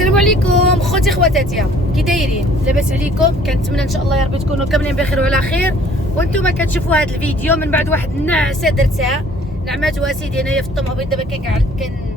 السلام عليكم خوتي خواتاتي، كي دايرين؟ لاباس عليكم؟ كنتمنى ان شاء الله يا ربي تكونوا كاملين بخير وعلى خير. وانتم كتشوفوا هذا الفيديو من بعد واحد النعسه درتها، نعمات واسيدي هنايا في الطوموبيل. دابا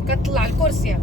كنطلع الكرسي.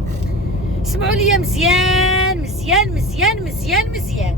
سمعوا لي مزيان مزيان مزيان مزيان مزيان.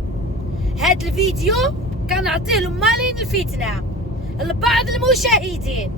هذا الفيديو كنعطيه لمالين الفتنه لبعض المشاهدين.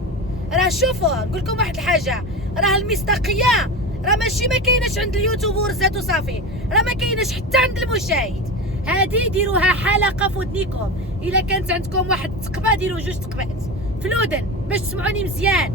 راه شوفوا نقول لكم واحد الحاجه، راه المصداقيه راه ماشي ما كايناش عند اليوتيوبر ذاته صافي، راه ما كايناش حتى عند المشاهد. هذه ديروها حلقه في ودنيكم، الا كانت عندكم واحد التقبه ديروا جوج تقبات في الودن باش تسمعوني مزيان.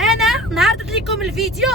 انا نهار درت لكم الفيديو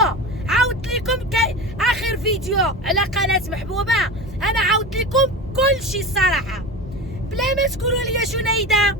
عاودت لكم اخر فيديو على قناه محبوبه، انا عاودت لكم كل شيء الصراحه، بلا ما تقولوا لي جنيده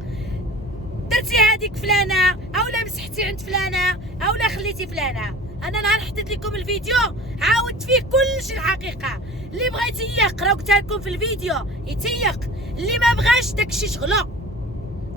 درتي هذيك فلانه اولا مسحتي عند فلانه اولا خليتي فلانه. انا نهار حطيت لكم الفيديو عاودت فيه كل شيء الحقيقه. اللي بغى يتيق راه قلتها لكم في الفيديو يتيق، اللي ما بغاش داكشي شغلو،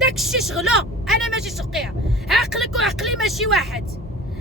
داكشي شغلو. انا ماشي شقيه، عقلك وعقلي ماشي واحد.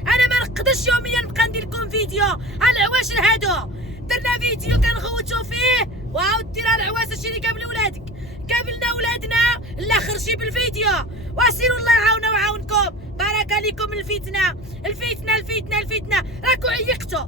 انا ما نقدرش يوميا نبقى ندير لكم فيديو على العواشر هادو. درنا فيديو كنغوتو فيه وعاود دير على العواشر شي اللي قابل ولادك، قابلنا ولادنا لا خرجي بالفيديو. وسيروا الله يعاوننا ويعاونكم. بارك عليكم الفتنه الفتنه الفتنه الفتنه. راكو عيقتوا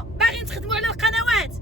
باغيين تخدموا على القنوات.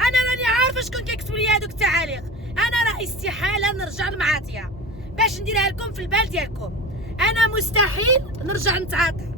انا راني عارفه شكون كيكتبوا لي هذوك التعاليق. انا راه استحاله نرجع للمعاطيه باش نديرها لكم في البال ديالكم. انا مستحيل نرجع نتعاطى.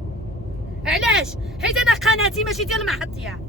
علاش؟ حيت انا قناتي ماشي ديال المعاطيه،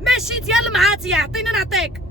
ماشي ديال المعاطيه. عطيني نعطيك،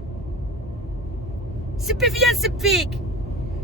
سبي فيا نسب فيك.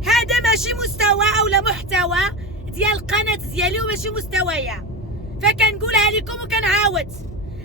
هذا ماشي مستوى اولا محتوى ديال القناه ديالي وماشي مستوايا، فكنقولها لكم وكنعاود.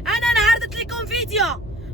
انا نهار درت لكم فيديو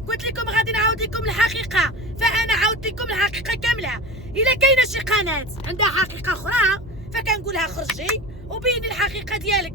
قلت لكم غادي نعاود لكم الحقيقه، فانا عاودت لكم الحقيقه كامله. الا كاينه شي قناه عندها حقيقه اخرى فكنقولها خرجي وبيني الحقيقه ديالك،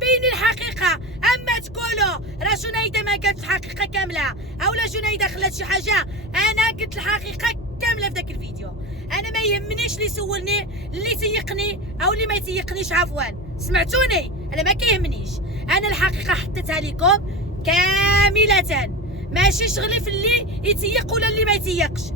بيني الحقيقه. اما تقولوا راه جنيده ما قالتش الحقيقه كامله اولا جنيده خلات شي حاجه، انا قلت الحقيقه كامله في ذاك الفيديو. انا ما يهمنيش اللي يسولني، اللي تيقني او اللي ما يتيقنيش. عفوا سمعتوني، انا ما كيهمنيش. انا الحقيقه حطيتها لكم كامله، ماشي شغلي في اللي يتيق ولا اللي ما يتيقش.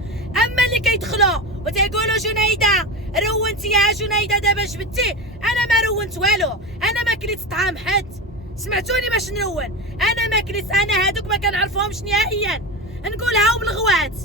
اما اللي كيدخلوا وتيقولوا جنيده رونتي يا جنيده دابا جبدتي، انا ما رونت والو. انا ما كليت طعام حد، سمعتوني باش نرون. انا ما كليت، انا هادوك ما كنعرفهمش نهائيا، نقولها بالغوات.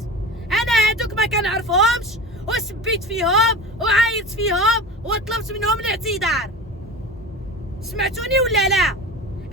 انا هادوك ما كنعرفهمش وسبيت فيهم وعايرت فيهم وطلبت منهم الاعتذار. سمعتوني ولا لا؟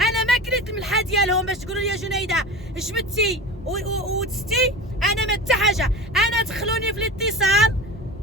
انا ما كليت الملحه ديالهم باش تقولوا لي يا جنيده جبدتي ودستي. انا ما حتى حاجه. انا دخلوني في الاتصال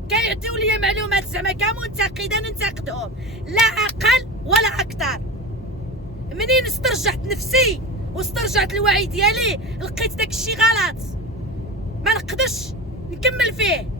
كيعطيو لي معلومات زعما كمنتقده ننتقدهم، لا اقل ولا اكثر. منين استرجعت نفسي واسترجعت الوعي ديالي لقيت داك الشيء غلط، ما نقدرش نكمل فيه.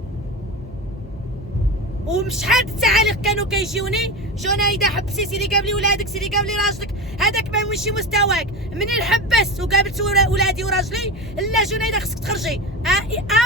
ومشحال التعاليق كانوا كيجيوني، جنيده حبسي سيدي قابلي ولادك، سيدي قابلي راجلك، هذاك ما ماشي مستواك. منين حبست وقابلت ولادي وراجلي، لا جنيده خصك تخرجي.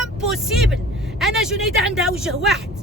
امبوسيبل. انا جنيده عندها وجه واحد.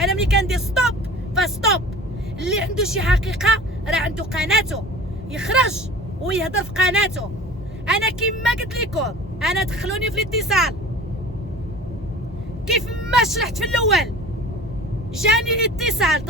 انا ملي كندير ستوب فستوب. اللي عنده شي حقيقه راه عنده قناته، يخرج ويهضر في قناته. انا كيما قلت لكم، انا دخلوني في الاتصال كيف ما شرحت في الاول. جاني الاتصال،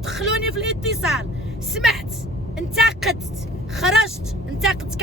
دخلوني في الاتصال، سمعت، انتقدت، خرجت، انتقدت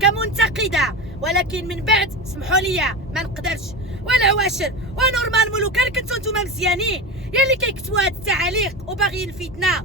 كمنتقده. ولكن من بعد سمحوا لي ما نقدرش. والعواشر ونورمال لو كان كنتو نتوما مزيانين يا اللي كيكتبوا هاد التعاليق وباغيين الفتنه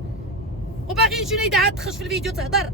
وباغيين جنيده عاد تخرج في الفيديو تهضر،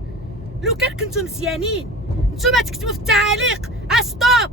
لو كان كنتو مزيانين نتوما تكتبوا في التعاليق ستوب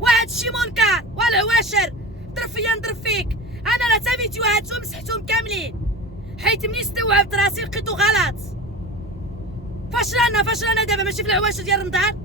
وهاد الشي منكر. والعواشر ضرب فيا نضرب فيك. انا راه تا فيديوهاتهم مسحتهم كاملين، حيت مني استوعبت راسي لقيتو غلط. فاش رانا دابا ماشي في العواشر ديال رمضان؟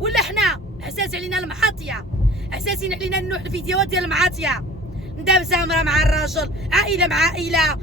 ولا حنا عزاز علينا المعاطيه، عزازين علينا نوع الفيديوهات ديال المعاطيه، نداب زامره مع الراجل، عائله مع عائله،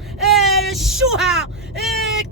الشوهه،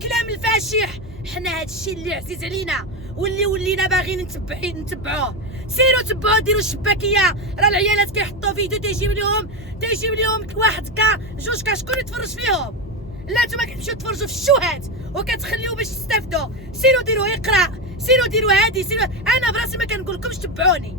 كلام الفاشح. حنا هادشي اللي عزيز علينا واللي ولينا باغيين نتبعوه. سيروا تبعوه، ديروا الشباكيه. راه العيالات كيحطوا فيديو تيجيب لهم واحد جوج شكون يتفرج فيهم؟ لا نتوما كتمشيو تفرجوا في الشوهات وكتخليو باش تستافدوا. سيروا ديروا اقرا، سيروا ديروا هادي، سيروا. انا براسي ما كنقول لكمش تبعوني،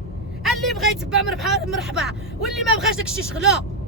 اللي بغى يتبع مرحبا، واللي ما بغاش داكشي شغلو.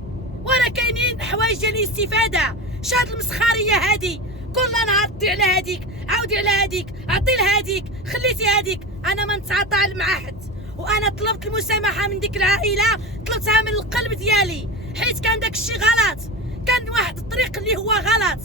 وراه كاينين حوايج ديال الاستفاده. شاد المسخريه هادي كل نهار دي على هاديك، عاودي على هاديك، عطي لهاديك، خليتي هاديك. انا ما نتعاطى مع حد، وانا طلبت المسامحه من ديك العائله، طلبتها من القلب ديالي، حيت كان داك الشيء غلط، كان واحد الطريق اللي هو غلط.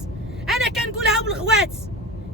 انا كنقولها بالغوات،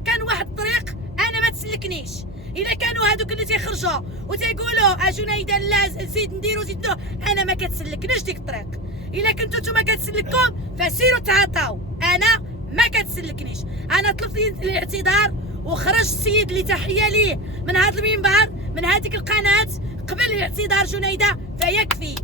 كان واحد الطريق انا ما تسلكنيش. الا كانوا هادوك اللي تيخرجوا وتيقولوا اجنيده لا زيد نديرو زيد نديرو، انا ما كتسلكنيش ديك الطريق. الا كنتو نتوما كتسلككم فسيروا تعاطاو، انا ما كتسلكنيش. انا طلبت الاعتذار وخرج السيد اللي تحيه ليه من هذا المنبر من هذيك القناه قبل الاعتذار جنيده فيكفي.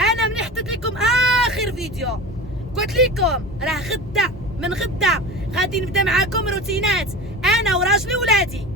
انا من حطيت لكم اخر فيديو قلت لكم راه غدا من غدا غادي نبدا معاكم روتينات انا وراجلي ولادي،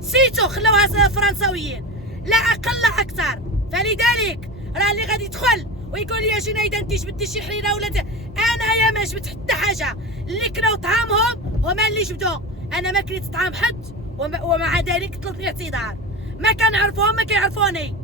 سيتو خلوها فرنساويين لا اقل لا اكثر. فلذلك راه اللي غادي يدخل ويقول لي يا جنيده انت جبدتي شي حريره ولا انا يا ما جبت حتى حاجه. اللي كلاو طعامهم هما اللي جبدوا، انا ما كليت طعام حد. ومع ذلك طلبت الاعتذار، ما كنعرفهم ما كيعرفوني.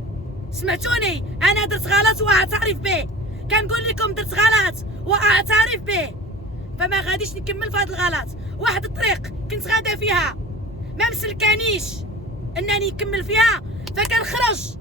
سمعتوني؟ انا درت غلط واعترف به، كنقول لكم درت غلط واعترف به، فما غاديش نكمل في هذا الغلط. واحد الطريق كنت غادا فيها ما مسلكانيش انني نكمل فيها، فكنخرج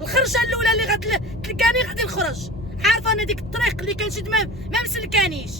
الخرجه الاولى اللي غتلقاني غادي نخرج، عارفه انا ديك الطريق اللي كنشد ما مسلكانيش.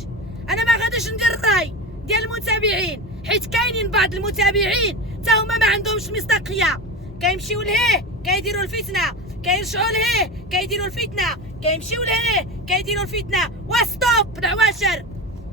انا ما غاديش ندير الراي ديال المتابعين، حيت كاينين بعض المتابعين حتى هما ما عندهمش مصداقيه، كيمشيو لهيه كيديروا الفتنه، كيرجعوا لهيه كيديروا الفتنه، كيمشيو لهيه كيديروا الفتنه. وستوب العواشر،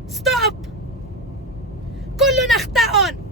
ستوب، كلنا خطاؤون.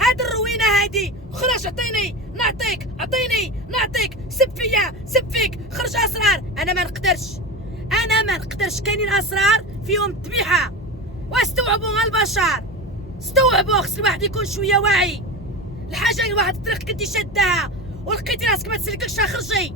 هاد الروينه هادي خرج عطيني نعطيك، عطيني نعطيك، سب فيا سب فيك، خرج اسرار. انا ما نقدرش، كاينين اسرار فيهم الذبيحه. واستوعبوا البشر، استوعبوا. خص الواحد يكون شويه واعي. الحاجه واحد الطريق كنتي شادها ولقيتي راسك ما تسلكش خرجي،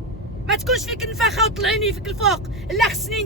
ما تكونش فيك النفاخه وطلعيني فيك الفوق. لا خصني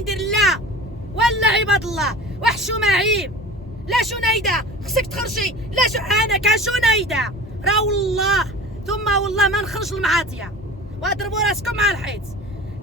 ندير لا ولا عباد الله وحشومه عيب. لا جنيده خصك تخرجي، لا انا كجنيده راه والله ثم والله ما نخرج المعاطيه واضربوا راسكم مع الحيط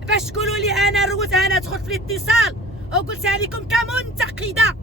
باش تقولوا لي انا روت. انا دخلت في الاتصال وقلتها لكم كمنتقده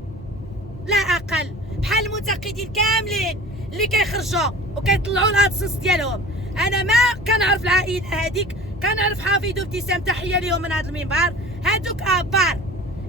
لا اقل، بحال المنتقدين كاملين اللي كيخرجوا وكيطلعوا الادسنس ديالهم. انا ما كنعرف العائله هذيك، كنعرف حفيد وابتسام، تحيه ليهم من هذا المنبر. هادوك ابار،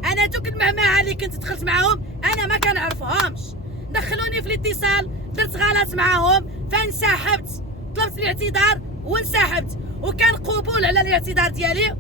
انا دوك المعمعه اللي كنت دخلت معاهم انا ما كنعرفهمش، دخلوني في الاتصال درت غلط معاهم فانسحبت، طلبت الاعتذار وانسحبت، وكان قبول على الاعتذار ديالي.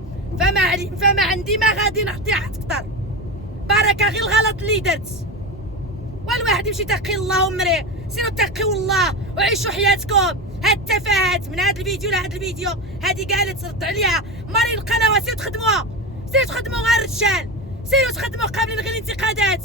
فما عندي ما غادي نعطي حد اكثر، بركه غير الغلط اللي درت. والواحد يمشي يتقي الله ومري، سيروا تقيوا الله وعيشوا حياتكم. هاد التفاهات من هاد الفيديو لهاد الفيديو هادي قالت رد عليها ماري القنوات. سيروا تخدموا غير الرجال، سيروا تخدموا قابلين غير الانتقادات،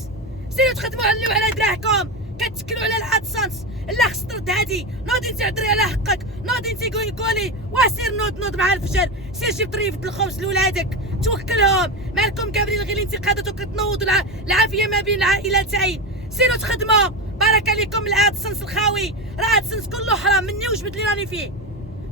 سيروا تخدموا على دراهكم، كتكلوا على الادسنس. لا خص ترد هادي، نوضي تعدري على حقك، نوضي انت قولي وسير نوض مع الفجر، سير جيب طريفه الخبز لولادك توكلهم. مالكم قابلين غير الانتقادات وكتنوضوا العافيه ما بين العائلتين. سيروا تخدموا، بارك عليكم الادسنس الخاوي. راه ادسنس كله حرام مني وجبد اللي راني فيه،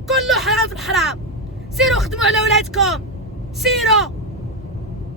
كله حرام في الحرام. سيروا خدموا على ولادكم، سيروا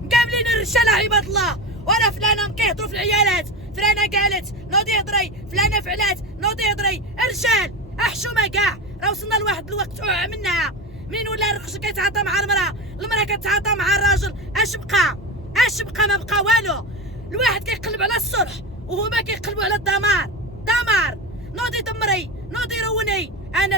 مقابلين الرجاله عباد الله. وانا فلانه كيهضروا في العيالات، فلانه قالت نوضي هضري، فلانه فعلات نوضي هضري. الرجال احشومه كاع، راه وصلنا لواحد الوقت منها منين ولا الرجل كيتعاطى مع المراه كتعاطى مع الراجل. اش بقى ما بقى والو. الواحد كيقلب على الصلح وهما كيقلبوا على الدمار. نوضي دمري، نوضي روني. انا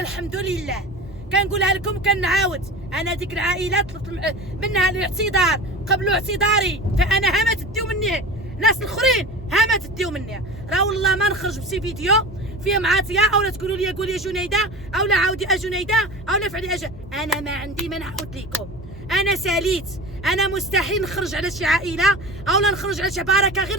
الحمد لله كنقولها لكم كنعاود، انا ديك العائله طلبت منها الاعتذار قبلوا اعتذاري، فانا هما تديو مني، ناس الاخرين هما تديو مني. راه والله ما نخرج بشي فيديو فيه معاطيه اولا تقولوا لي قولي جنيده اولا عاودي جنيده اولا فعلي انا ما عندي ما نعاود لكم. انا ساليت، انا مستحيل نخرج على شي عائله اولا نخرج على شي بركه غير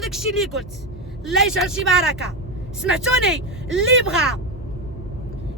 داكشي اللي قلت. الله يجعل شي بركه. سمعتوني؟ اللي بغى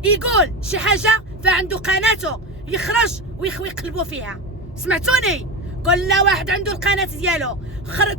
يقول شي حاجه فعنده قناته يخرج ويقلبوا فيها. سمعتوني؟ كل واحد عنده القناه ديالو،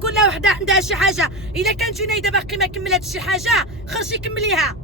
كل وحده عندها شي حاجه. الا كانت جنيده باقي ما كملاتش شي حاجه، خرجي كمليها،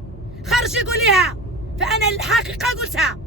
خرجي قوليها. فانا الحقيقه قلتها.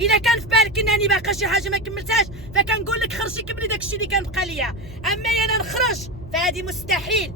الا كان في بالك انني باقا شي حاجه ما كملتهاش، فكنقول لك خرجي كملي داكشي اللي كان بقى ليا. اما انا نخرج فهذه مستحيل،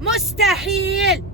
مستحيل.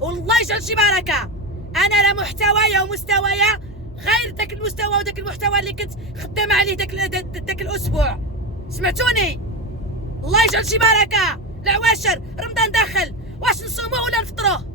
والله يجعل شي بركه. انا لا محتوايا ومستوايا غير داك المستوى وداك المحتوى اللي كنت خدامه عليه داك الاسبوع. سمعتوني؟ الله يجعل شي بركه. العواشر رمضان داخل، واش نصومو ولا نفطروه؟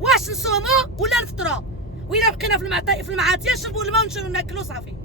واش نصومو ولا نفطروه؟ وإلا بقينا في المعاطيه نشربوا الماء ونشربوا ناكلوا صافي.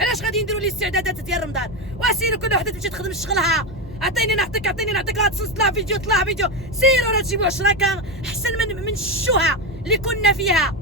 علاش غادي نديروا الاستعدادات ديال رمضان؟ وسيروا كل وحده تمشي تخدم شغلها. عطيني نعطيك، عطيني نعطيك، طلع فيديو طلع فيديو. سيروا راه تجيبوا 10 كان احسن من الشوهه اللي كنا فيها،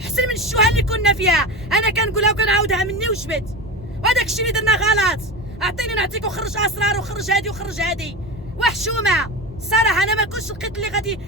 احسن من الشوهه اللي كنا فيها. انا كنقولها وكنعاودها مني وجبت. وهذاك الشيء اللي درنا غلط. عطيني نعطيك وخرج اسرار وخرج هادي وخرج هادي. وحشومه صراحه. انا ما كنتش لقيت اللي غادي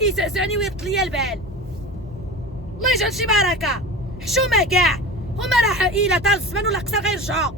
يزعزعني ويرد ليا البال. الله يجعل شي بركه. حشومه كاع. هما راه عائله طال الزمان ولا اكثر غيرجعوا،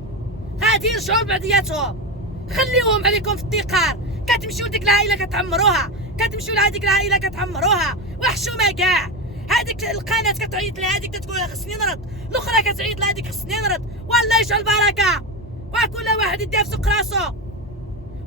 غادي يرجعوا بعضياتهم. خليوهم عليكم في الدقار. كتمشيو لديك العائله كتعمروها، كتمشيو لهاديك العائله كتعمروها. وحشومه كاع. هذيك القناه كتعيط لها، هذيك كتقول خصني نرد، الاخرى كتعيط لها هذيك خصني نرد. والله يجعل بركه. وكل واحد يديها في سوق راسو،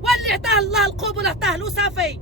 واللي عطاه الله القبول عطاه له صافي.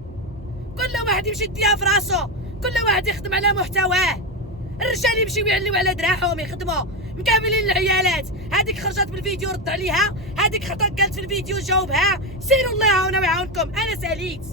كل واحد يمشي يديها في راسو، كل واحد يخدم على محتواه. الرجال يمشيو يعليو على دراعهم يخدموا مكاملين العيالات. هذيك خرجت بالفيديو رد عليها، هذيك قالت في الفيديو جاوبها. سيروا الله يعاوننا ويعاونكم. انا ساليت.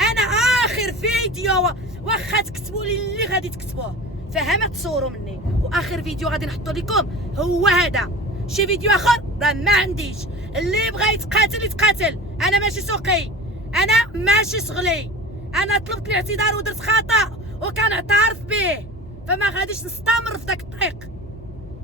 انا اخر فيديو واخا تكتبوا لي اللي غادي تكتبوه فهمت تصوروا مني، واخر فيديو غادي نحطو لكم هو هذا. شي فيديو اخر راه ما عنديش. اللي بغى يتقاتل يتقاتل. انا ماشي سوقي، انا ماشي شغلي. انا طلبت الاعتذار ودرت خطا وكنعترف به، فما غاديش نستمر في داك الطريق.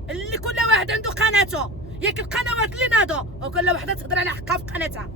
اللي كل واحد عنده قناته، ياك القنوات اللي ناضوا وكل وحده تهضر على حقها في قناتها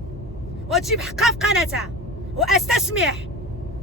وتجيب حقها في قناتها واستسمح.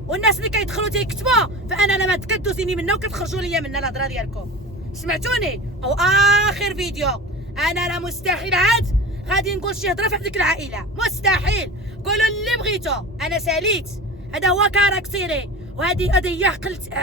والناس اللي كيدخلوا تيكتبوا فانا ما تكدوزيني منها وكتخرجوا ليا منها الهضره ديالكم. سمعتوني؟ او اخر فيديو انا راه مستحيل عاد غادي نقول شي هضره في هذيك العائله، مستحيل. قولوا اللي بغيتو، انا ساليت. هذا هو كاركتيري، وهذه هي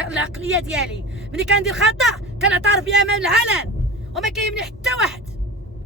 العقليه ديالي. ملي كندير خطا كنعترف به امام العلن وما كيهمني حتى واحد.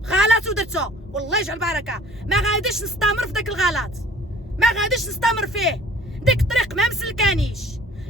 غلط ودرتو والله يجعل بركه. ما غاديش نستمر في داك الغلط، ما غاديش نستمر فيه. ديك الطريق ما مسلكانيش.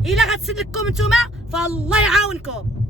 الا غتسلككم نتوما فالله يعاونكم.